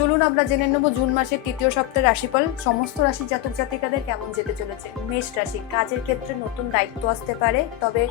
চলুন আমরা জেনে নেব জুন মাসের তৃতীয় সপ্তাহের রাশিফল সমস্ত রাশির জাতক জাতিকাদের কেমন যেতে চলেছে। মেষ রাশি, কাজের ক্ষেত্রে নতুন দায়িত্ব আসতে পারে, তবে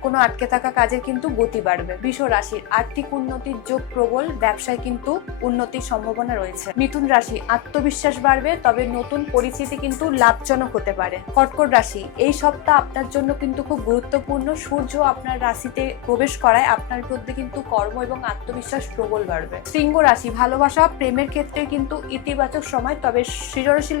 কোনো আটকে থাকা কাজের কিন্তু গতি বাড়বে। বৃষ রাশির আর্থিক উন্নতির যোগ প্রবল, ব্যবসায় কিন্তু উন্নতির সম্ভাবনা রয়েছে। মিথুন রাশি, আত্মবিশ্বাস বাড়বে, তবে নতুন পরিস্থিতি কিন্তু লাভজনক হতে পারে। কর্কট রাশি, এই সপ্তাহ আপনার জন্য কিন্তু খুব গুরুত্বপূর্ণ। সূর্য আপনার রাশিতে প্রবেশ করায় আপনার মধ্যে কিন্তু কর্ম এবং আত্মবিশ্বাস প্রবল বাড়বে। সিংহ রাশি, ভালোবাসা প্রেমের ক্ষেত্রে কিন্তু ইতিবাচক সময়, তবে সৃজনশীল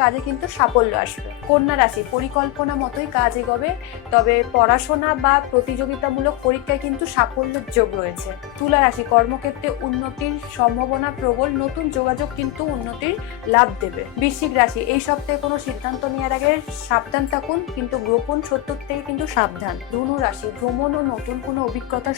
কাজে কিন্তু সাফল্য আসবে। কন্যা রাশি, পরিকল্পনা মতোই কাজ এগোবে, তবে পড়াশোনা বা প্রতিযোগিতামূলক পরীক্ষায় কিন্তু সাফল্যের যোগ রয়েছে। তুলা রাশি, কর্মক্ষেত্রে উন্নতির সম্ভাবনা প্রবল, নতুন যোগাযোগ কিন্তু উন্নতির লাভ দেবে। বৃশ্চিক রাশি, এই সপ্তাহে কোনো সিদ্ধান্ত নেওয়ার আগে সাবধান থাকুন, কিন্তু গোপন সত্য থেকে কিন্তু সাবধান। ধনু রাশি, ভ্রমণ ও নতুন কোনো অভিজ্ঞতার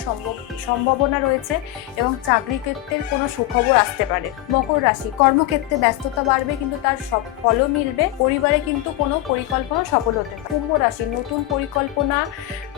সম্ভাবনা রয়েছে এবং চাকরি ক্ষেত্রের কোনো সুখবর আসতে পারে। মকর রাশি, কর্মক্ষেত্রে ব্যস্ততা বাড়বে, কিন্তু তার সব ফলও মিলবে। পরিবারে কিন্তু কোনো পরিকল্পনা সফল হতে পারে। কুম্ভ রাশি, নতুন পরিকল্পনা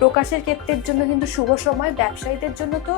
প্রকাশের ক্ষেত্রের জন্য কিন্তু শুভ সময়। ব্যবসায়ীদের জন্য তো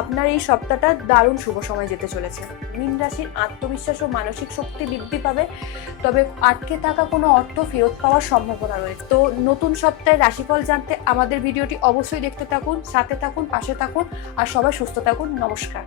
আপনার এই সপ্তাহটা দারুণ শুভ সময় যেতে চলেছে। মীন রাশির আত্মবিশ্বাস ও মানসিক শক্তি বৃদ্ধি পাবে, তবে আটকে থাকা কোনো অর্থ ফেরত পাওয়ার সম্ভাবনা রয়েছে। তো নতুন সপ্তাহে রাশিফল জানতে আমাদের ভিডিওটি অবশ্যই দেখতে থাকুন, সাথে থাকুন, পাশে থাকুন, আর সবাই সুস্থ থাকুন। নমস্কার।